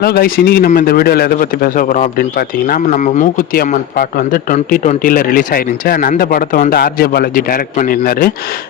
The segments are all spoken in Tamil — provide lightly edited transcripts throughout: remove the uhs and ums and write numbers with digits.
ஹலோ கைஸ், இன்னைக்கு நம்ம இந்த வீடியோவில் எதை பற்றி பேச போகிறோம் அப்படின்னு பார்த்தீங்கன்னா, நம்ம மூக்குத்தி அம்மன் பாட்டு வந்து 2020 ரிலீஸ் ஆயிருந்துச்சு. அண்ட் அந்த படத்தை வந்து ஆர்ஜே பாலாஜி டைரக்ட் பண்ணியிருந்தாரு.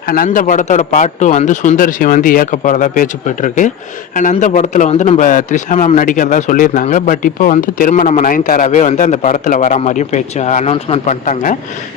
அண்ட் அந்த படத்தோட பாட்டு வந்து சுந்தர் சி வந்து இயக்க போகிறதா பேச்சு போயிட்டுருக்கு. அண்ட் அந்த படத்தில் வந்து நம்ம த்ரிஷா மேம் நடிக்கிறதா சொல்லியிருந்தாங்க. பட் இப்போ வந்து திரும்ப நம்ம நயன்தாராவே வந்து அந்த படத்தில் வர மாதிரியும் பேச்சு அனௌன்ஸ்மெண்ட் பண்ணிட்டாங்க.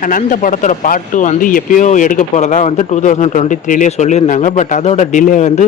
அண்ட் அந்த படத்தோட பாட்டு வந்து எப்பயோ எடுக்க போகிறதா வந்து 2023 சொல்லியிருந்தாங்க. பட் அதோட டிலே வந்து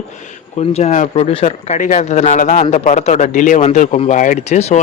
கொஞ்சம் ப்ரொடியூசர் கிடைக்காததுனால தான் அந்த படத்தோட டிலே வந்து ரொம்ப ஆயிடுச்சு. ஸோ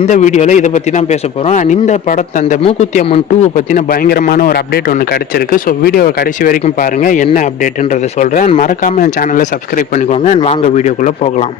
இந்த வீடியோவில் இதை பற்றி தான் பேச போகிறோம். அண்ட் இந்த படத்தை அந்த மூக்குத்தி அம்மன் 2 பற்றின பயங்கரமான ஒரு அப்டேட் ஒன்று கிடச்சிருக்கு. ஸோ வீடியோவை கடைசி வரைக்கும் பாருங்கள், என்ன அப்டேட்டுன்றதை சொல்கிறேன். அண்ட் மறக்காமல் என் சேனலை சப்ஸ்கிரைப் பண்ணிக்கோங்க. அண்ட் வாங்க வீடியோக்குள்ளே போகலாம்.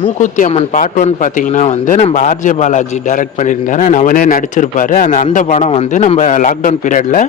மூக்குத்தி அம்மன் பார்ட் 1 பார்த்தீங்கன்னா வந்து நம்ம ஆர்ஜே பாலாஜி டைரக்ட் பண்ணியிருந்தாரு. அண்ட் அவனே நடிச்சிருப்பாரு. அந்த படம் வந்து நம்ம லாக்டவுன் பீரியடில்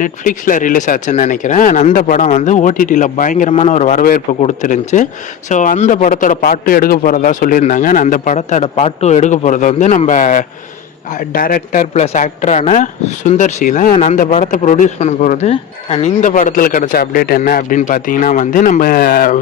நெட்ஃப்ளிக்ஸில் ரிலீஸ் ஆச்சுன்னு நினைக்கிறேன். அந்த படம் வந்து ஓடிடியில் பயங்கரமான ஒரு வரவேற்பு கொடுத்துருந்துச்சு. ஸோ அந்த படத்தோட பாட்டு எடுக்க போகிறதா சொல்லியிருந்தாங்க. அந்த படத்தோட பாட்டு எடுக்க போகிறது வந்து நம்ம டைரக்டர் ப்ளஸ் ஆக்டரான சுந்தர் சி தான். அந்த படத்தை ப்ரொடியூஸ் பண்ண போகிறது. அண்ட் இந்த படத்தில் கிடச்ச அப்டேட் என்ன அப்படின்னு பார்த்தீங்கன்னா வந்து நம்ம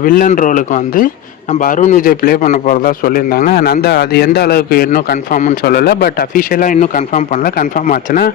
வில்லன் ரோலுக்கு வந்து நம்ம அருண் விஜய் ப்ளே பண்ண போகிறதா சொல்லியிருந்தாங்க. அண்ட் அது எந்த அளவுக்கு இன்னும் கன்ஃபார்ம்னு சொல்லலை. பட் அஃபிஷியலாக இன்னும் கன்ஃபார்ம் பண்ணல. கன்ஃபார்ம் ஆச்சுன்னா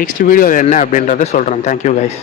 நெக்ஸ்ட் வீடியோவில் என்ன அப்படின்றத சொல்கிறேன். Thank you guys.